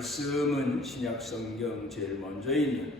말씀은 신약성경 제일 먼저 있는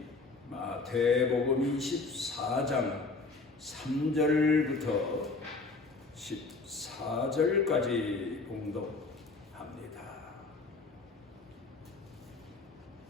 마태복음 24장 3절부터 14절까지 봉독합니다.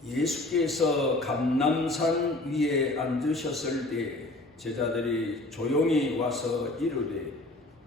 예수께서 감람산 위에 앉으셨을 때 제자들이 조용히 와서 이르되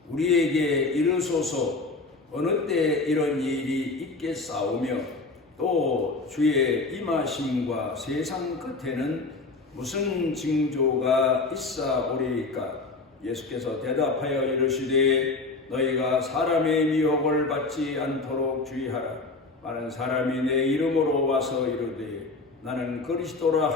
우리에게 이르소서 어느 때 이런 일이 있겠사오며 또 주의 임하심과 세상 끝에는 무슨 징조가 있사오리이까? 예수께서 대답하여 이르시되 너희가 사람의 미혹을 받지 않도록 주의하라. 많은 사람이 내 이름으로 와서 이르되 나는 그리스도라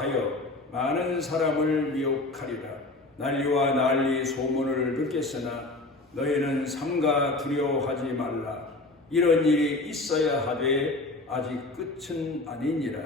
하여 많은 사람을 미혹하리라. 난리와 난리 소문을 듣겠으나 너희는 삼가 두려워하지 말라. 이런 일이 있어야 하되 아직 끝은 아니니라.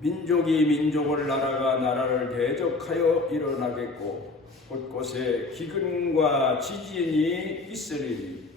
민족이 민족을 나라가 나라를 대적하여 일어나겠고 곳곳에 기근과 지진이 있으리니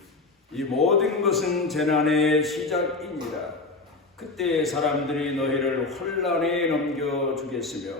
이 모든 것은 재난의 시작이니라. 그때 사람들이 너희를 혼란에 넘겨주겠으며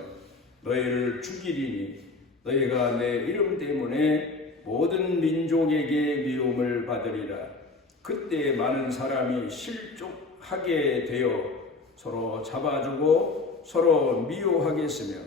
너희를 죽이리니 너희가 내 이름 때문에 모든 민족에게 미움을 받으리라. 그때 많은 사람이 실족하게 되어 서로 잡아주고 서로 미워하겠으며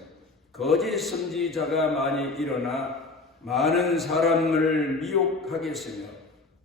거짓 선지자가 많이 일어나 많은 사람을 미혹하겠으며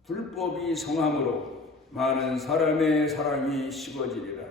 불법이 성함으로 많은 사람의 사랑이 식어지리라.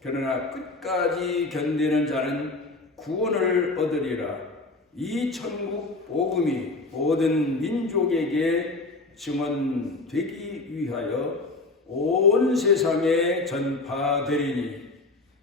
그러나 끝까지 견디는 자는 구원을 얻으리라. 이 천국 복음이 모든 민족에게 증언되기 위하여 온 세상에 전파되리니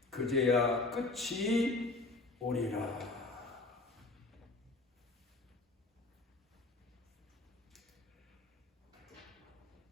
그제야 끝이 오리라.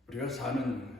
우리가 사는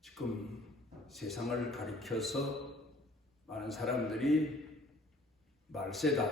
지금 세상을 가리켜서 많은 사람들이 말세다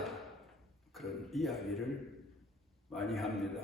그런 이야기를 많이 합니다.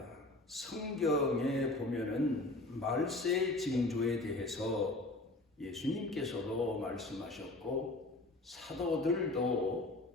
성경에 보면은 말세의 징조에 대해서 예수님께서도 말씀하셨고 사도들도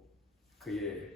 그의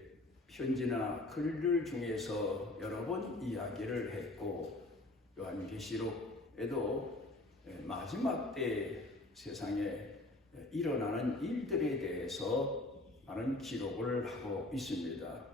편지나 글들 중에서 여러 번 이야기를 했고 요한계시록에도 마지막 때 세상에 일어나는 일들에 대해서 많은 기록을 하고 있습니다.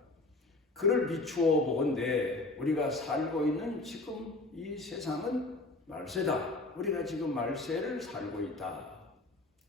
그를 비추어 보건대 우리가 살고 있는 지금 이 세상은 말세다. 우리가 지금 말세를 살고 있다.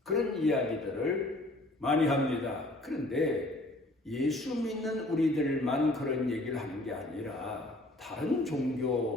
그런 이야기들을 많이 합니다. 그런데 예수 믿는 우리들만 그런 얘기를 하는 게 아니라 다른 종교에서도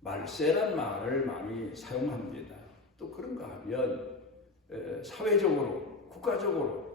말세란 말을 많이 사용합니다. 또 그런가 하면 사회적으로, 국가적으로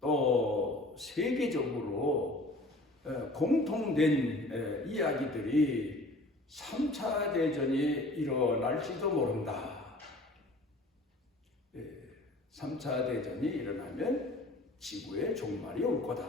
또 세계적으로 공통된 이야기들이 3차 대전이 일어날지도 모른다. 3차 대전이 일어나면 지구의 종말이 올 거다.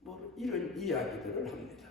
뭐 이런 이야기들을 합니다.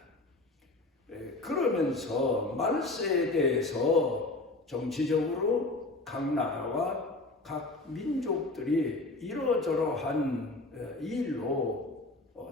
그러면서 말세에 대해서 정치적으로 각 나라와 각 민족들이 이러저러한 일로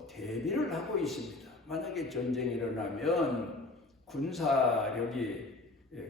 대비를 하고 있습니다. 만약에 전쟁이 일어나면 군사력이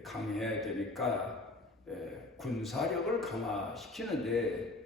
강해야 되니까 군사력을 강화시키는데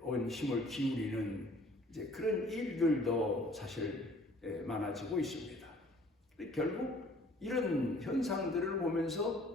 온 힘을 기울이는 이제 그런 일들도 사실 많아지고 있습니다. 결국 이런 현상들을 보면서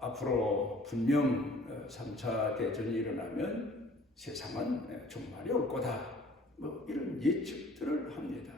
앞으로 분명 3차 대전이 일어나면 세상은 종말이 올 거다. 뭐 이런 예측들을 합니다.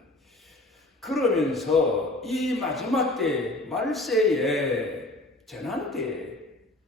그러면서 이 마지막 때 말세의 재난 때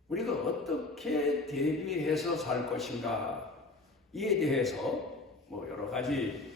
우리가 어떻게 대비해서 살 것인가 이에 대해서 뭐 여러 가지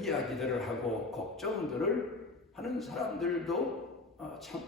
이야기들을 하고 걱정들을 하는 사람들도 참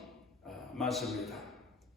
많습니다.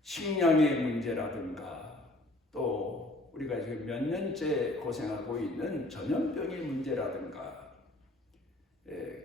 식량의 문제라든가 또 우리가 지금 몇 년째 고생하고 있는 전염병의 문제라든가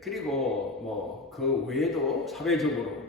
그리고 뭐 그 외에도 사회적으로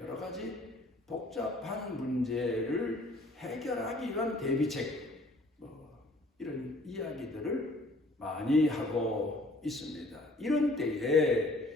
여러 가지 복잡한 문제를 해결하기 위한 대비책 이런 이야기들을 많이 하고 있습니다. 이런 때에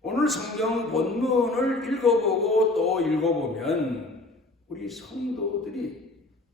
오늘 성경 본문을 읽어보고 또 읽어보면 우리 성도들이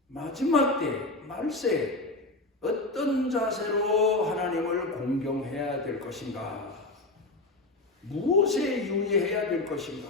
마지막 때 말세에 어떤 자세로 하나님을 공경해야 될 것인가, 무엇에 유의해야 될 것인가,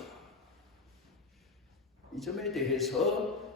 이 점에 대해서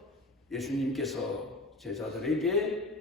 예수님께서 제자들에게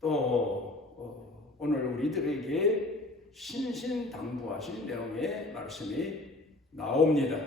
또 오늘 우리들에게 신신당부하신 내용의 말씀이 나옵니다.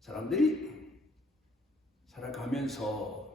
사람들이 살아가면서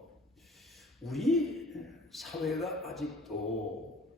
우리 사회가 아직도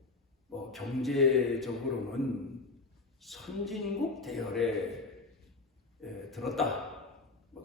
경제적으로는 선진국 대열에 들었다,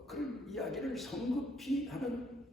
그런 이야기를 성급히 하는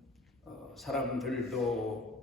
사람들도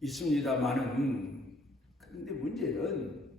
있습니다만은, 그런데 문제는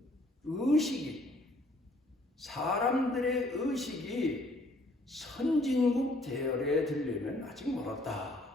사람들의 의식이 선진국 대열에 들려면 아직 멀었다.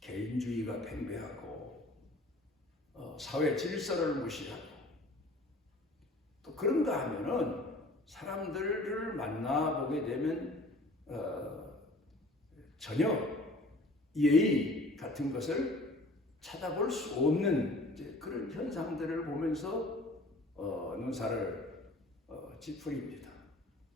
개인주의가 팽배하고 사회 질서를 무시하고, 또 그런가 하면은 사람들을 만나보게 되면 전혀 예의 같은 것을 찾아볼 수 없는 그런 현상들을 보면서 눈살을 찌푸립니다.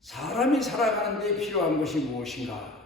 사람이 살아가는 데 필요한 것이 무엇인가?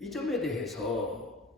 이 점에 대해서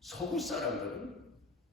서구 사람들은,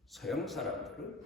서양 사람들은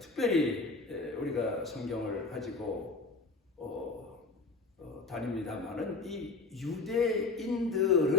특별히 우리가 성경을 가지고 다닙니다만은 이 유대인들은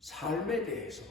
삶에 대해서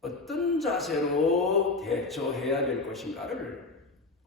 어떤 자세로 대처해야 될 것인가를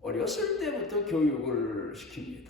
어렸을 때부터 교육을 시킵니다.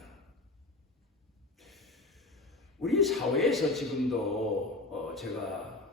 우리 사회에서 지금도 제가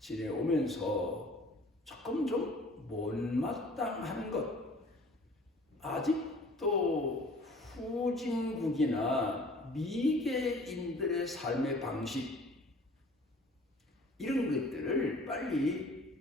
지내오면서 조금 좀 못마땅한 것, 아직도 후진국이나 미개인들의 삶의 방식, 이런 것들을 빨리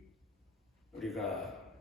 우리가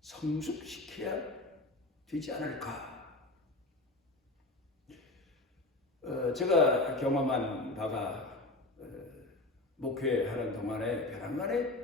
성숙시켜야 되지 않을까. 제가 경험한 바가 목회하는 동안에 벼랑간에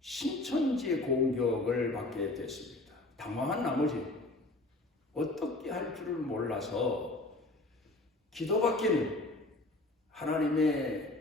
신천지 공격을 받게 됐습니다. 당황한 나머지 어떻게 할 줄을 몰라서 기도받기는 하나님의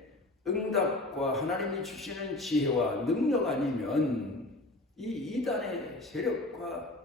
응답과 하나님이 주시는 지혜와 능력 아니면 이 이단의 세력과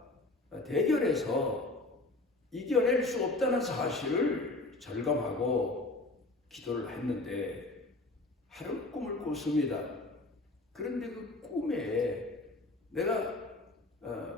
대결에서 이겨낼 수 없다는 사실을 절감하고 기도를 했는데 하루 꿈을 꿨습니다. 그런데 그 꿈에 내가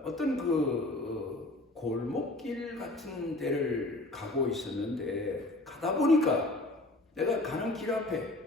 어떤 그 골목길 같은 데를 가고 있었는데, 가다 보니까 내가 가는 길 앞에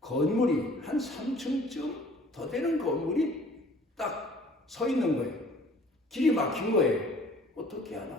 건물이 한 3층쯤 더 되는 건물이 딱 서 있는 거예요. 길이 막힌 거예요. 어떻게 하나?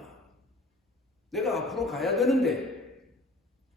내가 앞으로 가야 되는데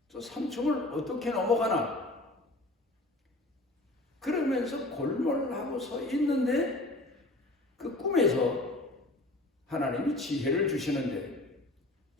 저 3층을 어떻게 넘어가나? 그러면서 골몰하고 서 있는데 그 꿈에서 하나님이 지혜를 주시는데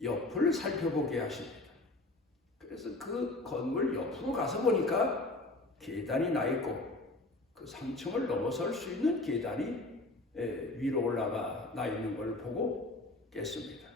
옆을 살펴보게 하십니다. 그래서 그 건물 옆으로 가서 보니까 계단이 나 있고 그 3층을 넘어설 수 있는 계단이 위로 올라가 나 있는 걸 보고 깼습니다.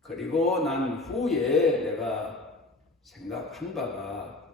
그리고 난 후에 내가 생각한 바가,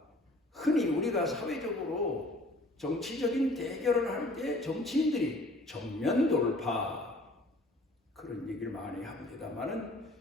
흔히 우리가 사회적으로 정치적인 대결을 할 때 정치인들이 정면 돌파, 그런 얘기를 많이 합니다만은,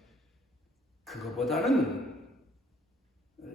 그거보다는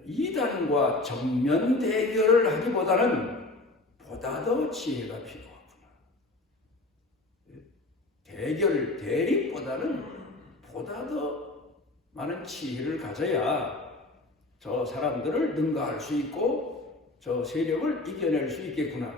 이단과 정면 대결을 하기보다는 보다 더 지혜가 필요하구나. 대립보다는 보다 더 많은 지혜를 가져야 저 사람들을 능가할 수 있고 저 세력을 이겨낼 수 있겠구나.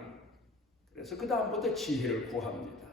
그래서 그 다음부터 지혜를 구합니다.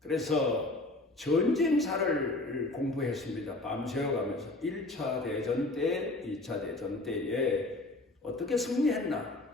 그래서 전쟁사를 공부했습니다. 밤새워가면서 1차 대전 때, 2차 대전 때에 어떻게 승리했나,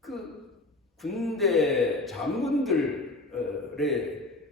그 군대 장군들의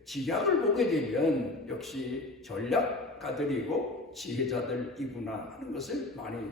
직약을 보게 되면 역시 전략가들이고 지혜자들이구나 하는 것을 많이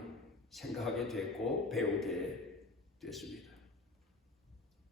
생각하게 됐고 배우게 됐습니다.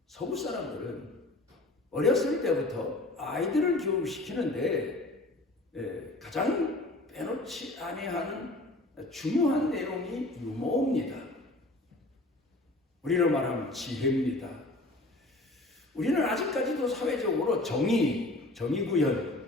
서구 사람들은 어렸을 때부터 아이들을 교육시키는데 가장 빼놓지 아니하는 중요한 내용이 유머입니다. 우리로 말하면 지혜입니다. 우리는 아직까지도 사회적으로 정의구현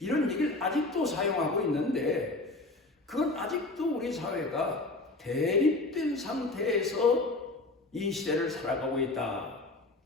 이런 얘기를 아직도 사용하고 있는데 그건 아직도 우리 사회가 대립된 상태에서 이 시대를 살아가고 있다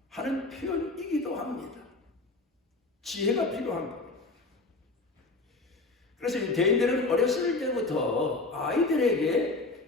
하는 표현이기도 합니다. 지혜가 필요한 겁니다. 그래서 대인들은 어렸을 때부터 아이들에게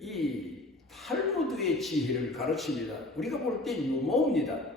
이 탈무드의 지혜를 가르칩니다. 우리가 볼 때 유머입니다.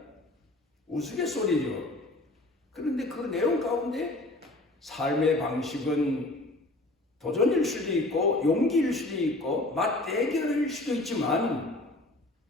우스갯소리죠. 그런데 그 내용 가운데 삶의 방식은 도전일 수도 있고 용기일 수도 있고 맞대결일 수도 있지만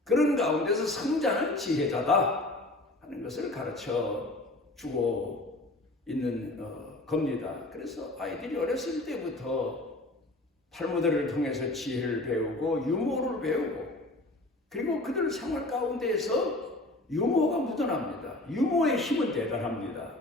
그런 가운데서 승자는 지혜자다 하는 것을 가르쳐 주고 있는 겁니다. 그래서 아이들이 어렸을 때부터 탈무드를 통해서 지혜를 배우고 유머를 배우고 그리고 그들 생활 가운데에서 유머가 묻어납니다. 유머의 힘은 대단합니다.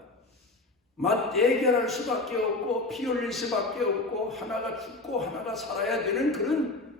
맞대결할 수밖에 없고 피 흘릴 수밖에 없고 하나가 죽고 하나가 살아야 되는 그런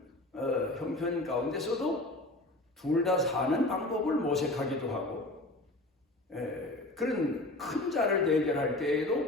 형편 가운데서도 둘 다 사는 방법을 모색하기도 하고 그런 큰 자를 대결할 때에도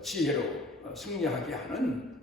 지혜로 승리하게 하는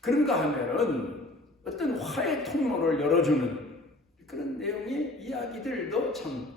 그런가 하면은 어떤 화해 통로를 열어주는 그런 내용의 이야기들도 참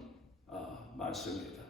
많습니다.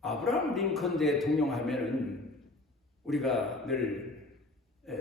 아브라함 링컨 대통령 하면은 우리가 늘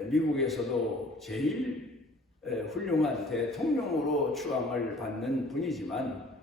미국에서도 제일 훌륭한 대통령으로 추앙을 받는 분이지만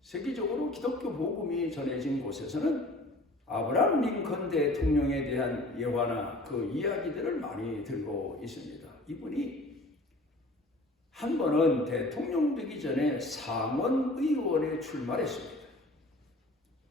세계적으로 기독교 복음이 전해진 곳에서는 아브라함 링컨 대통령에 대한 예화나 그 이야기들을 많이 들고 있습니다. 이분이 한 번은 대통령 되기 전에 상원의원에 출마했습니다.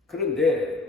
그런데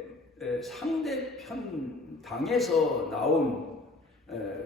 상대편 당에서 나온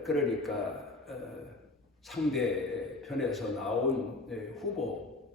그러니까 상대편에서 나온 후보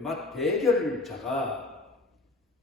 맞대결자가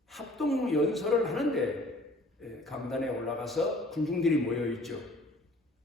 합동 연설을 하는데 강단에 올라가서 군중들이 모여 있죠.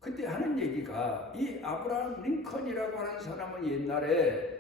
그때 하는 얘기가 이 아브라함 링컨이라고 하는 사람은 옛날에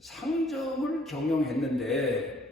상점을 경영했는데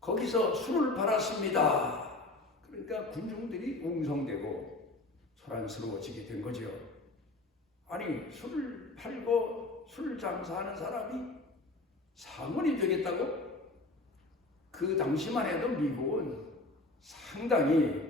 거기서 술을 팔았습니다. 그러니까 군중들이 웅성대고 소란스러워지게 된 거죠. 아니 술을 팔고 술 장사하는 사람이 상원이 되겠다고? 그 당시만 해도 미국은 상당히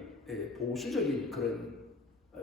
보수적인 그런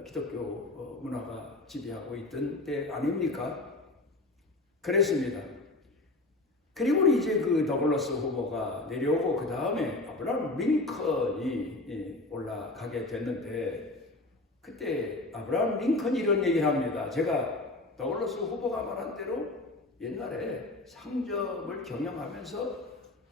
기독교 문화가 지배하고 있던 때 아닙니까? 그랬습니다. 그리고 이제 그 더글러스 후보가 내려오고 그 다음에 아브라함 링컨이 올라가게 됐는데 그때 아브라함 링컨이 이런 얘기를 합니다. 제가 더글러스 후보가 말한 대로 옛날에 상점을 경영하면서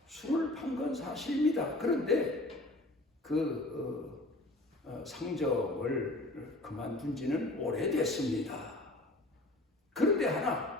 술을 판 건 사실입니다. 그런데 그 상점을 그만둔 지는 오래됐습니다. 그런데 하나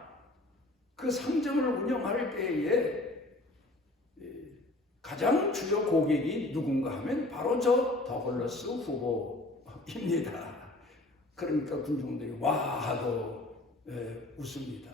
그 상점을 운영할 때에 가장 주요 고객이 누군가 하면 바로 저 더글러스 후보입니다. 그러니까 군중들이 와 하고 웃습니다.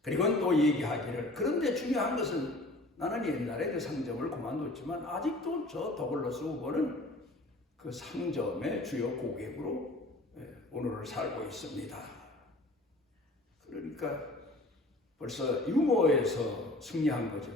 그리고 또 얘기하기를 그런데 중요한 것은 나는 옛날에 그 상점을 그만뒀지만 아직도 저 더글러스 후보는 그 상점의 주요 고객으로 오늘을 살고 있습니다. 그러니까 벌써 유머에서 승리한 거죠.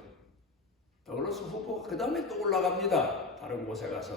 더글러스 후보가 그 다음에 또 올라갑니다. 다른 곳에 가서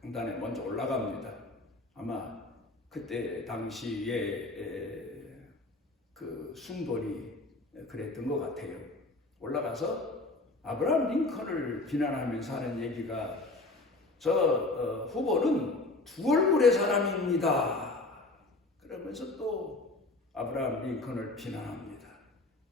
강단에 먼저 올라갑니다. 아마 그때 당시에 그 순번이 그랬던 것 같아요. 올라가서 아브라함 링컨을 비난하면서 하는 얘기가 저 후보는 두 얼굴의 사람입니다. 그러면서 또 아브라함 링컨을 비난합니다.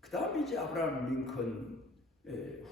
그 다음에 이제 아브라함 링컨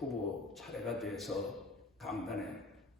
후보 차례가 돼서 강단에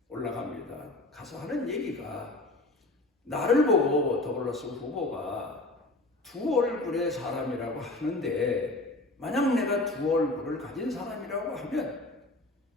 올라갑니다. 가서 하는 얘기가 나를 보고 더글라스 후보가 두 얼굴의 사람이라고 하는데 만약 내가 두 얼굴을 가진 사람이라고 하면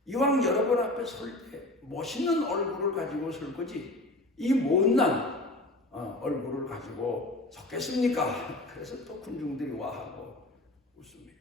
이왕 여러분 앞에 설 때 멋있는 얼굴을 가지고 설 거지 이 못난 얼굴을 가지고 섰겠습니까? 그래서 또 군중들이 와하고 웃습니다.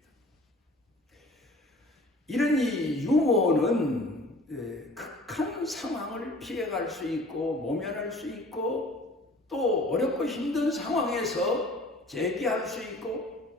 이런 이 유머는 극한 상황을 피해갈 수 있고 모면할 수 있고 또 어렵고 힘든 상황에서 제기할 수 있고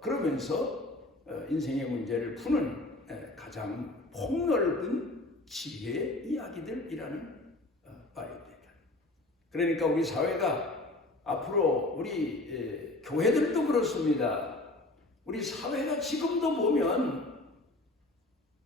그러면서 인생의 문제를 푸는 가장 폭넓은 지혜의 이야기들이라는 말입니다. 그러니까 우리 사회가 앞으로 우리 교회들도 그렇습니다. 우리 사회가 지금도 보면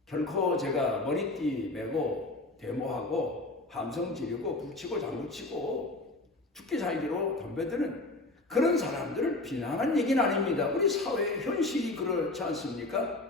결코 제가 머리띠 메고 데모하고 함성 지르고 북치고 장구치고 죽기 살기로 덤벼드는 그런 사람들을 비난한 얘기는 아닙니다. 우리 사회의 현실이 그렇지 않습니까?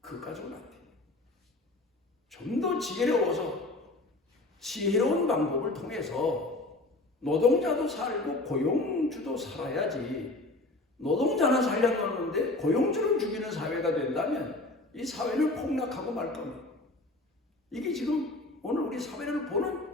그것 가지고는 안 돼요. 좀 더 지혜로워서 지혜로운 방법을 통해서 노동자도 살고 고용주도 살아야지 노동자는 살려놓는데 고용주를 죽이는 사회가 된다면 이 사회는 폭락하고 말 겁니다. 이게 지금 오늘 우리 사회를 보는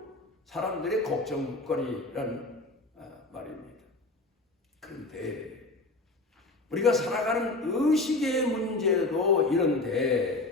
사람들의 걱정거리라는 말입니다. 그런데 우리가 살아가는 의식의 문제도 이런데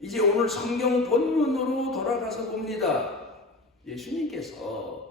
이제 오늘 성경 본문으로 돌아가서 봅니다. 예수님께서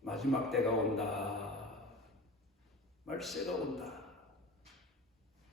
마지막 때가 온다. 말세가 온다.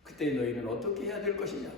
그때 너희는 어떻게 해야 될 것이냐?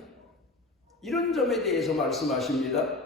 이런 점에 대해서 말씀하십니다.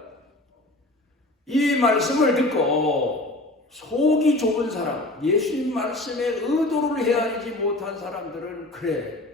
이 말씀을 듣고 속이 좁은 사람, 예수님 말씀에 의도를 헤아리지 못한 사람들은 그래,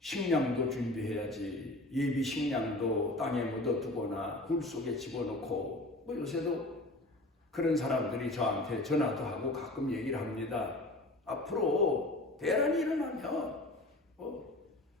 식량도 준비해야지. 예비 식량도 땅에 묻어두거나 굴 속에 집어넣고 뭐 요새도 그런 사람들이 저한테 전화도 하고 가끔 얘기를 합니다. 앞으로 대란이 일어나면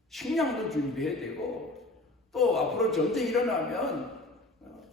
식량도 준비해야 되고 또 앞으로 전쟁이 일어나면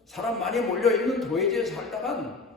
사람 많이 몰려있는 도회지에 살다간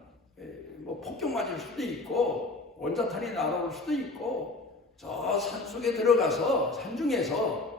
뭐 폭격 맞을 수도 있고 원자탄이 날아올 수도 있고 저 산속에 들어가서 산중에서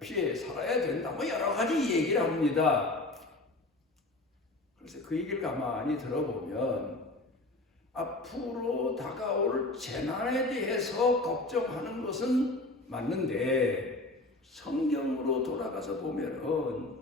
피해 살아야 된다 뭐 여러 가지 얘기를 합니다. 그래서 그 얘기를 가만히 들어보면 앞으로 다가올 재난에 대해서 걱정하는 것은 맞는데 성경으로 돌아가서 보면은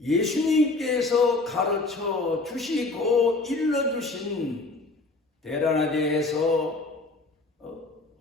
예수님께서 가르쳐 주시고 일러주신 대란에 대해서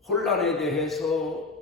혼란에 대해서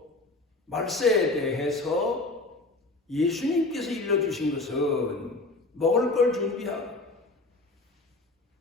말세에 대해서 예수님께서 일러주신 것은 먹을 걸 준비하고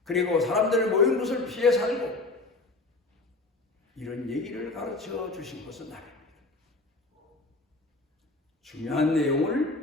그리고 사람들 모인 곳을 피해 살고 이런 얘기를 가르쳐 주신 것은 아닙니다. 중요한 내용을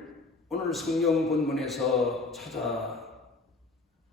오늘 성경 본문에서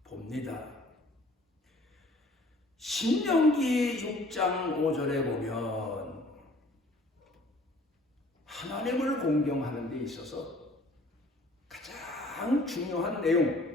찾아봅니다. 신명기 6장 5절에 보면 하나님을 공경하는 데 있어서 가장 중요한 내용,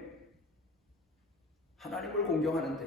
하나님을 공경하는데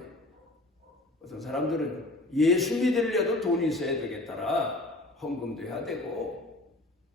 어떤 사람들은 예수 믿으려도 돈이 있어야 되겠더라, 헌금도 해야 되고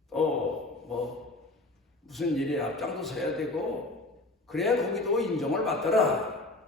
또 뭐 무슨 일에 앞장도 서야 되고 그래야 거기도 인정을 받더라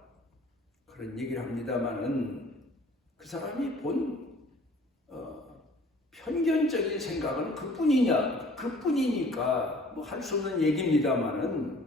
그런 얘기를 합니다만은 그 사람이 본 편견적인 생각은 그뿐이니까 뭐 할 수 없는 얘기입니다만은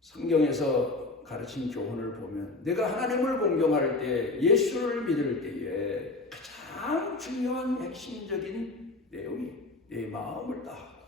성경에서 가르친 교훈을 보면 내가 하나님을 공경할 때 예수를 믿을 때에 가장 중요한 핵심적인 내용이 내 마음을 다하고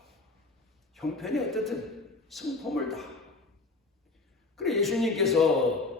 형편이 어떻든 성품을 다하고 그래 예수님께서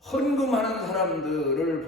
헌금하는 사람들을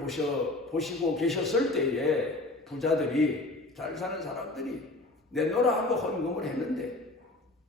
보시고 계셨을 때에 부자들이 잘 사는 사람들이 내놓으라 하고 헌금을 했는데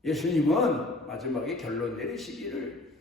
예수님은 마지막에 결론 내리시기를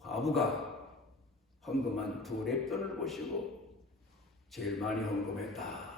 과부가 헌금한 2렙돈을 보시고 제일 많이 헌금했다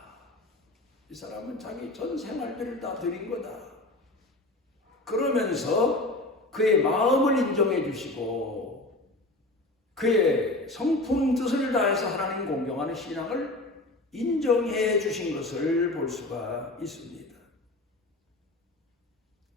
이 사람은 자기 전 생활비를 다 드린 거다. 그러면서 그의 마음을 인정해 주시고 그의 성품 뜻을 다해서 하나님 공경하는 신앙을 인정해 주신 것을 볼 수가 있습니다.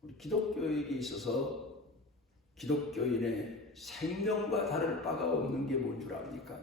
우리 기독교에게 있어서 기독교인의 생명과 다를 바가 없는 게 뭔 줄 압니까?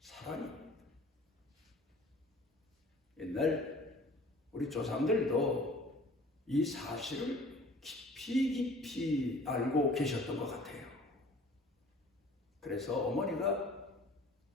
사랑입니다. 옛날 우리 조상들도 이 사실을 깊이 알고 계셨던 것 같아요. 그래서 어머니가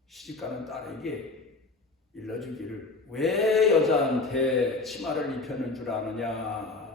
시집가는 딸에게 일러주기를 왜 여자한테 치마를 입혔는 줄 아느냐?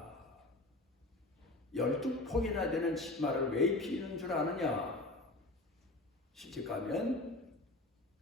12폭이나 되는 치마를 왜 입히는 줄 아느냐? 시집가면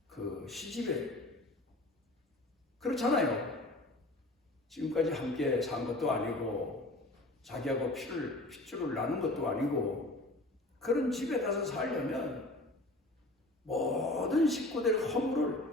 그 시집에 그렇잖아요. 지금까지 함께 산 것도 아니고 자기하고 핏줄을 나눈 것도 아니고 그런 집에 가서 살려면 모든 식구들 허물을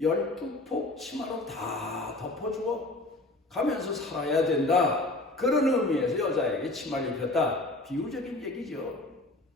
12폭 치마로 다 덮어주어 가면서 살아야 된다. 그런 의미에서 여자에게 치마를 입혔다. 비유적인 얘기죠.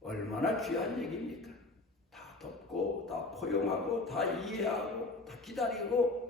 얼마나 귀한 얘기입니까? 다 덮고 다 포용하고 다 이해하고 다 기다리고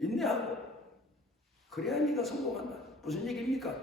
인내하고 그래야 네가 성공한다. 무슨 얘기입니까?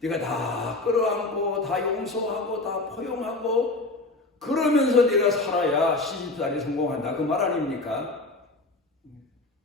네가 다 끌어안고 다 용서하고 다 포용하고 그러면서 네가 살아야 시집살이 성공한다. 그 말 아닙니까?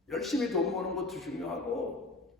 열심히 돈 버는 것도 중요하고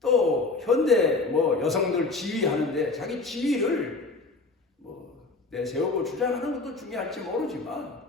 또 현대 여성들 지휘하는데 자기 지위를 내세우고 주장하는 것도 중요할지 모르지만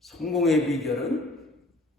성공의 비결은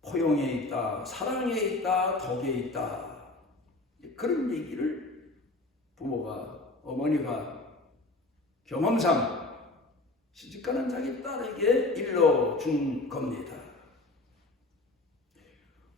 포용에 있다, 사랑에 있다, 덕에 있다. 그런 얘기를 부모가, 어머니가 경험상 시집가는 자기 딸에게 일러준 겁니다.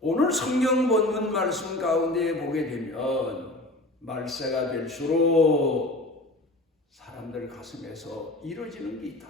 오늘 성경 본문 말씀 가운데 보게 되면 말세가 될수록 사람들 가슴에서 이루어지는 게 있다.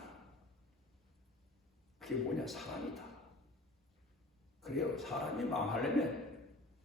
그게 뭐냐? 사랑이다. 그래요. 사람이 망하려면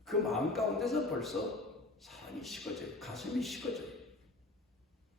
그 마음 가운데서 벌써 사랑이 식어져요. 가슴이 식어져요.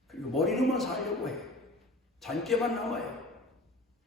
그리고 머리로만 살려고 해요. 잔깨만 남아요.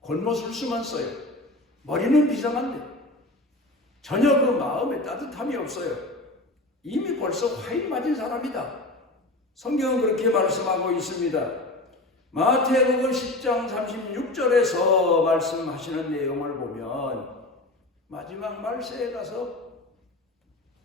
골모술수만 써요. 머리는 비상한데 전혀 그 마음에 따뜻함이 없어요. 이미 벌써 화인 맞은 사람이다. 성경은 그렇게 말씀하고 있습니다. 마태복음 10장 36절에서 말씀하시는 내용을 보면 마지막 말세에 가서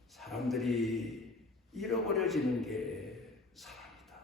사람들이 잃어버려지는 게 사랑이다.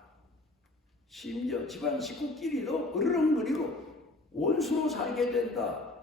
심지어 집안 식구끼리도 으르렁거리고 원수로 살게 된다.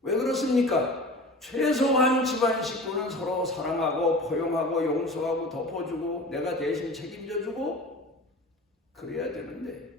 왜 그렇습니까? 최소한 집안 식구는 서로 사랑하고 포용하고 용서하고 덮어주고 내가 대신 책임져주고 그래야 되는데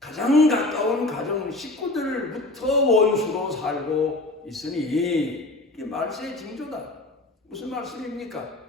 가장 가까운 가정 식구들부터 원수로 살고 있으니 이게 말세의 징조다. 무슨 말씀입니까?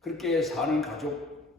그렇게 사는 가족,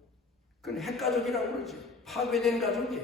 그건 핵가족이라고 그러죠. 파괴된 가족이.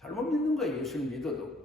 잘못 믿는 거예요. 예수를 믿어도.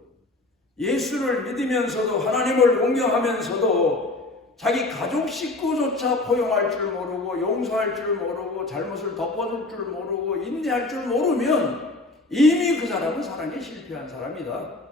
예수를 믿으면서도 하나님을 공경하면서도 자기 가족 식구조차 포용할 줄 모르고 용서할 줄 모르고 잘못을 덮어줄 줄 모르고 인내할 줄 모르면 이미 그 사람은 사랑에 실패한 사람이다.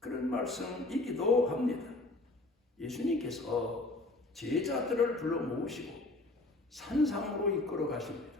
그런 말씀이기도 합니다. 예수님께서 제자들을 불러 모으시고 산상으로 이끌어 가십니다.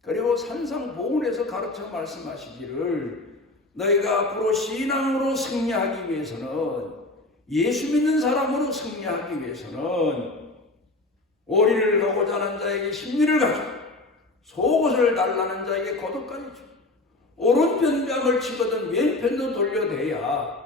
그리고 산상 보훈에서 가르쳐 말씀하시기를 너희가 앞으로 신앙으로 승리하기 위해서는 예수 믿는 사람으로 승리하기 위해서는 오리를 가고자 하는 자에게 심리를 가져 속옷을 달라는 자에게 겉옷까지 줘 오른편 뺨을 치거든 왼편도 돌려대야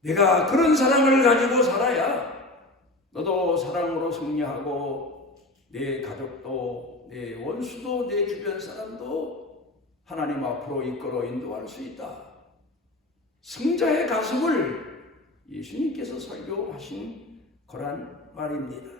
내가 그런 사랑을 가지고 살아야 너도 사랑으로 승리하고 내 가족도 내 원수도 내 주변 사람도 하나님 앞으로 이끌어 인도할 수 있다. 승자의 가슴을 예수님께서 설교하신 거란 말입니다.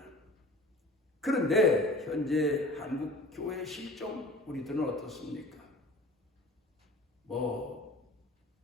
그런데 현재 한국 교회 실종 우리들은 어떻습니까?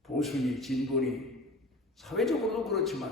보수니 진보니 사회적으로도 그렇지만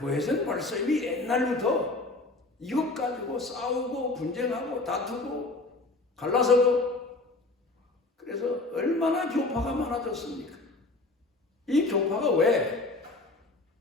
교회에서는 벌써 이미 옛날부터 이것 가지고 싸우고 분쟁하고 다투고 갈라서고, 그래서 얼마나 교파가 많아졌습니까? 이 교파가 왜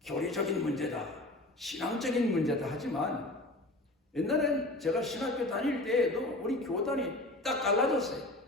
교리적인 문제다, 신앙적인 문제다 하지만, 옛날엔 제가 신학교 다닐 때에도 우리 교단이 딱 갈라졌어요.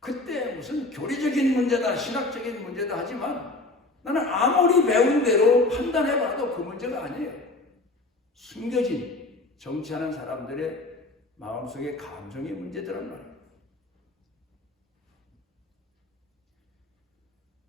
그때 무슨 교리적인 문제다, 신학적인 문제다 하지만 나는 아무리 배운 대로 판단해봐도 그 문제가 아니에요. 숨겨진 정치하는 사람들의 마음속의 감정의 문제들란 말이에요.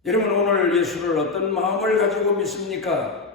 여러분, 오늘 예수를 어떤 마음을 가지고 믿습니까?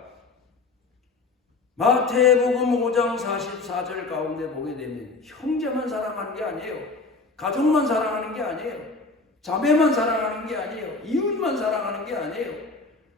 마태복음 5장 44절 가운데 보게 되면 형제만 사랑하는 게 아니에요. 가족만 사랑하는 게 아니에요. 자매만 사랑하는 게 아니에요. 이웃만 사랑하는 게 아니에요.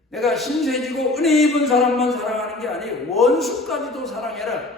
내가 신세지고 은혜 입은 사람만 사랑하는 게 아니에요. 원수까지도 사랑해라.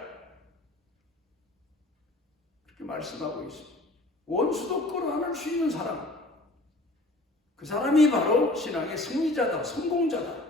그렇게 말씀하고 있습니다. 원수도 끌어안을 수 있는 사람. 그 사람이 바로 신앙의 승리자다, 성공자다.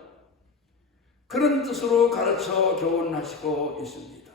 그런 뜻으로 가르쳐 교훈하시고 있습니다.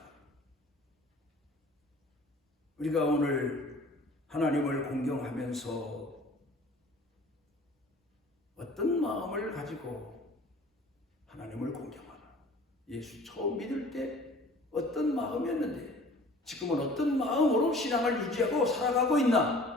우리가 오늘 하나님을 공경하면서 어떤 마음을 가지고 하나님을 공경하나? 예수 처음 믿을 때 어떤 마음이었는데 지금은 어떤 마음으로 신앙을 유지하고 살아가고 있나?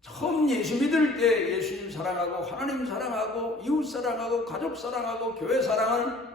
처음 예수 믿을 때 예수님 사랑하고 하나님 사랑하고 이웃 사랑하고 가족 사랑하고 교회 사랑하는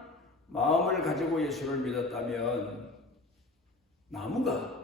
마음을 가지고 예수를 믿었다면 나무가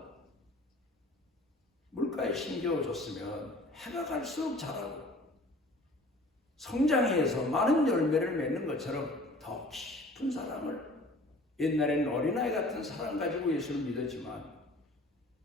물가에 심겨졌으면 해가 갈수록 자라고 성장해서 많은 열매를 맺는 것처럼 더 깊은 사랑을, 옛날에는 어린아이 같은 사랑 가지고 예수를 믿었지만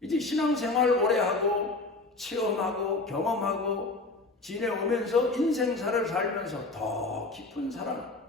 이제 신앙생활 오래 하고 체험하고 경험하고 지내오면서 인생사를 살면서 더 깊은 사랑,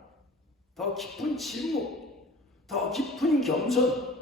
더 깊은 침묵, 더 깊은 겸손,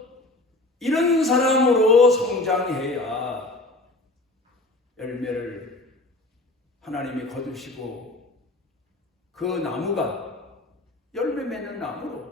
이런 사람으로 성장해야 열매를 하나님이 거두시고 그 나무가 열매 맺는 나무로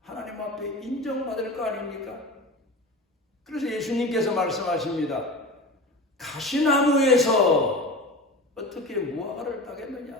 하나님 앞에 인정받을 거 아닙니까? 그래서 예수님께서 말씀하십니다. 가시나무에서 어떻게 무화과를 따겠느냐?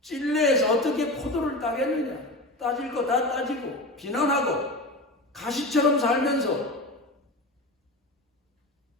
찔레에서 어떻게 포도를 따겠느냐? 따질 거 다 따지고 비난하고 가시처럼 살면서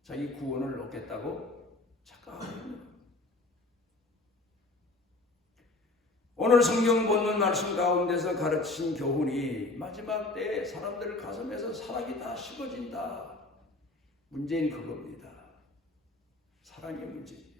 자기 구원을 얻겠다고 착각하고 있는 거예요. 오늘 성경 본문 말씀 가운데서 가르친 교훈이 마지막 때에 사람들 가슴에서 사랑이 다 식어진다. 문제는 그겁니다. 사랑의 문제입니다.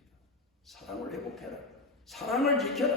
사랑을 회복해라. 사랑을 지켜라.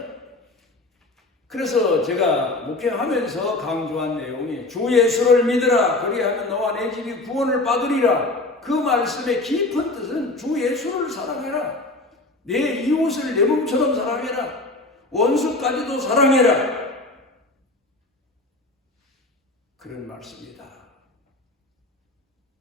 그래서 제가 목회하면서 강조한 내용이 주 예수를 믿으라. 그리하면 너와 내 집이 구원을 받으리라. 그 말씀의 깊은 뜻은 주 예수를 사랑해라. 내 이웃을 내 몸처럼 사랑해라. 원수까지도 사랑해라. 그런 말씀이다.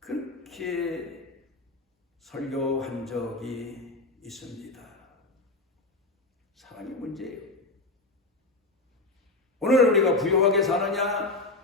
그렇게 설교한 적이 있습니다. 사랑이 문제예요. 오늘 우리가 부유하게 사느냐,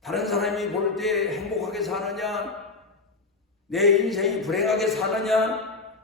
다른 사람이 볼 때 행복하게 사느냐, 내 인생이 불행하게 사느냐,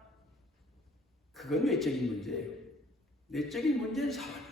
그건 외적인 문제예요. 내적인 문제는 사랑입니다.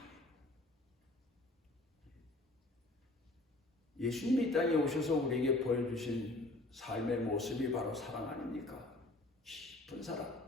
예수님이 이 땅에 오셔서 우리에게 보여주신 삶의 모습이 바로 사랑 아닙니까? 깊은 사랑,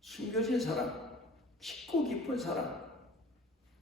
숨겨진 사랑, 깊고 깊은 사랑.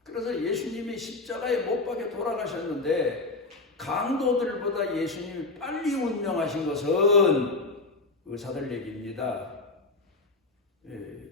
그래서 예수님이 십자가에 못 박혀 돌아가셨는데 강도들보다 예수님이 빨리 운명하신 것은 의사들 얘기입니다.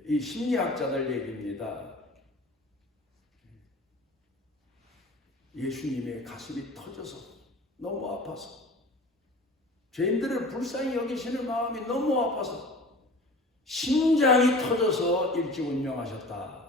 이 심리학자들 얘기입니다. 예수님의 가슴이 터져서 너무 아파서 죄인들을 불쌍히 여기시는 마음이 너무 아파서 심장이 터져서 일찍 운명하셨다.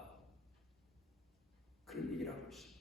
그런 얘기를 하고 있습니다.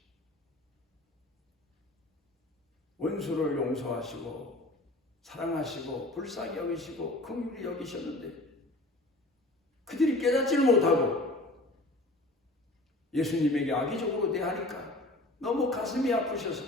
원수를 용서하시고 사랑하시고 불쌍히 여기시고 긍휼히 여기셨는데 그들이 깨닫지를 못하고 예수님에게 악의적으로 대하니까 너무 가슴이 아프셔서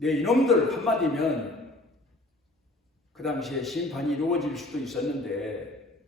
내 이놈들 한마디면 그 당시에 심판이 이루어질 수도 있었는데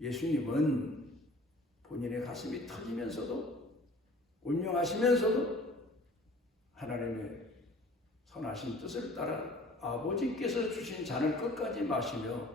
예수님은 본인의 가슴이 터지면서도 운명하시면서도 하나님의 선하신 뜻을 따라 아버지께서 주신 잔을 끝까지 마시며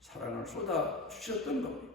사랑을 쏟아 주셨던 겁니다.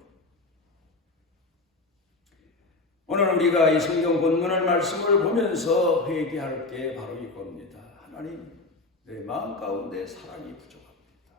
오늘 우리가 이 성경 본문을 말씀을 보면서 회개할 게 바로 이겁니다. 하나님, 내 마음 가운데 사랑이 부족합니다.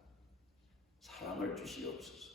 사랑을 주시옵소서.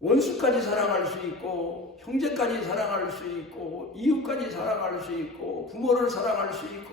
원수까지 사랑할 수 있고 형제까지 사랑할 수 있고 이웃까지 사랑할 수 있고 부모를 사랑할 수 있고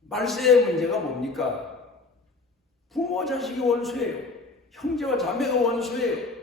말세의 문제가 뭡니까? 부모 자식이 원수예요. 형제와 자매가 원수예요.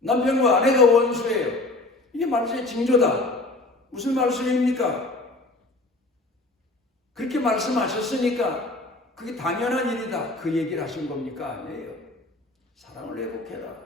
남편과 아내가 원수예요. 이게 말세의 징조다. 무슨 말씀입니까? 그렇게 말씀하셨으니까 그게 당연한 일이다. 그 얘기를 하신 겁니까? 아니에요. 사랑을 회복해라.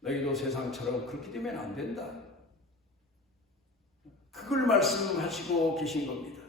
너희도 세상처럼 그렇게 되면 안 된다. 그걸 말씀하시고 계신 겁니다.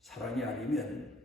사랑이 아니면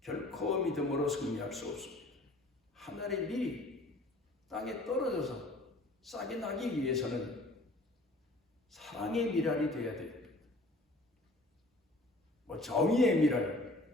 결코 믿음으로 승리할 수 없습니다. 하늘의 밀이 땅에 떨어져서 싹이 나기 위해서는 사랑의 미랄이 되어야 됩니다. 뭐 정의의 미랄,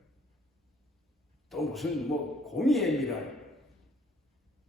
또 무슨 공의의 미랄,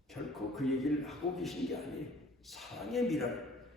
결코 그 얘기를 하고 계신 게 아니에요. 사랑의 미랄,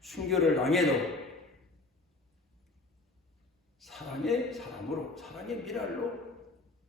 순교를 당해도 사랑의 사람으로, 사랑의 미랄로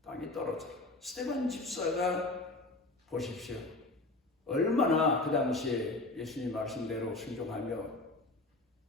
땅에 떨어져요. 스데반 집사가 보십시오. 얼마나 그 당시에 예수님 말씀대로 순종하며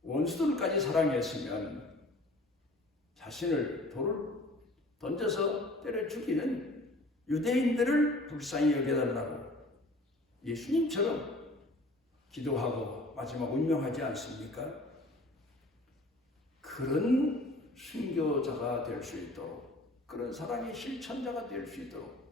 원수들까지 사랑했으면 자신을 돌을 던져서 때려 죽이는 유대인들을 불쌍히 여겨달라고 예수님처럼 기도하고 마지막 운명하지 않습니까? 그런 순교자가 될 수 있도록, 그런 사랑의 실천자가 될 수 있도록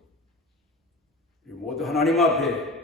모두 하나님 앞에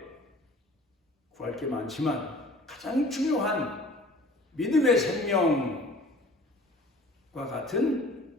구할 게 많지만 가장 중요한 믿음의 생명과 같은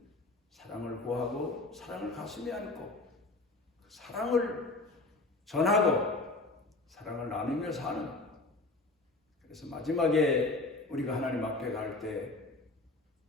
사랑을 구하고 사랑을 가슴에 안고 그 사랑을 전하고 사랑을 나누며 사는, 그래서 마지막에 우리가 하나님 앞에 갈 때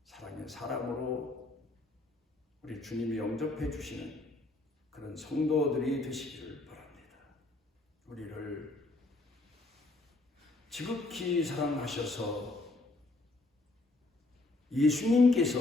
사랑의 사람으로 우리 주님이 영접해 주시는 그런 성도들이 되시기를 바랍니다. 우리를 지극히 사랑하셔서 예수님께서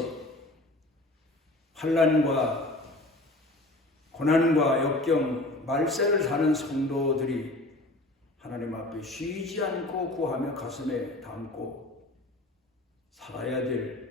환난과 고난과 역경, 말세를 사는 성도들이 하나님 앞에 쉬지 않고 구하며 가슴에 담고 살아야 될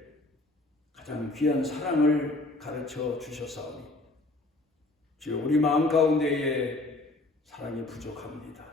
가장 귀한 사랑을 가르쳐 주셨사오니 주여, 우리 마음 가운데에 사랑이 부족합니다.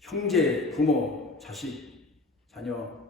형제, 부모, 자식, 자녀,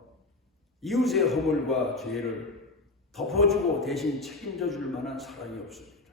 이웃의 허물과 죄를 덮어주고 대신 책임져 줄 만한 사랑이 없습니다.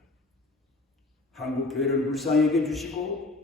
한국 교회를 불쌍히 여겨주시고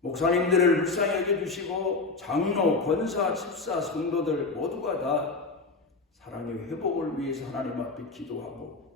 목사님들을 불쌍히 여겨주시고 장로, 권사, 집사, 성도들 모두가 다 사랑의 회복을 위해서 하나님 앞에 기도하고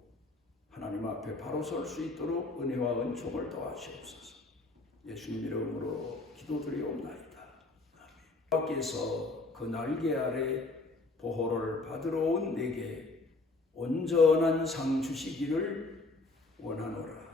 하나님 앞에 바로 설 수 있도록 은혜와 은총을 더하시옵소서. 예수님 이름으로 기도드리옵나이다. 아멘. 밖에서 그 날개 아래 보호를 받으러 온 내게 온전한 상 주시기를 원하노라.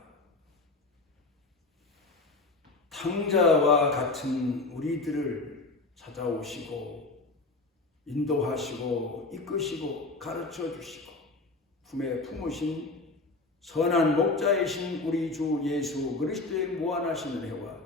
탕자와 같은 우리들을 찾아오시고 인도하시고 이끄시고 가르쳐 주시고 품에 품으신 선한 목자이신 우리 주 예수 그리스도의 무한하신 은혜와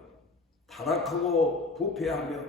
타락하고 부패하며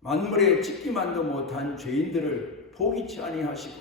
만물에 찍기만도 못한 죄인들을 포기치 아니하시고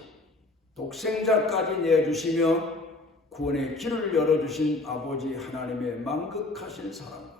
독생자까지 내어주시며 구원의 길을 열어주신 아버지 하나님의 만극하신 사랑과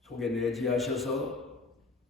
속에 내지하셔서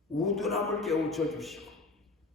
우둔함을 깨우쳐 주시고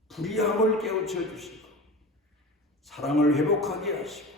불의함을 깨우쳐 주시고 사랑을 회복하게 하시고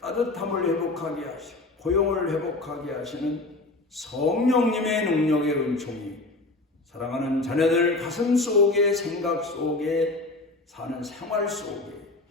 따뜻함을 회복하게 하시고 고용을 회복하게 하시는 성령님의 능력의 은총이 사랑하는 자녀들 가슴 속에 생각 속에 사는 생활 속에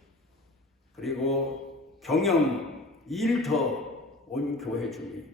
그리고 경영 일터 온 교회 중에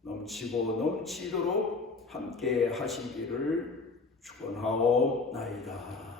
넘치고 넘치도록 함께 하시기를 축원하옵나이다.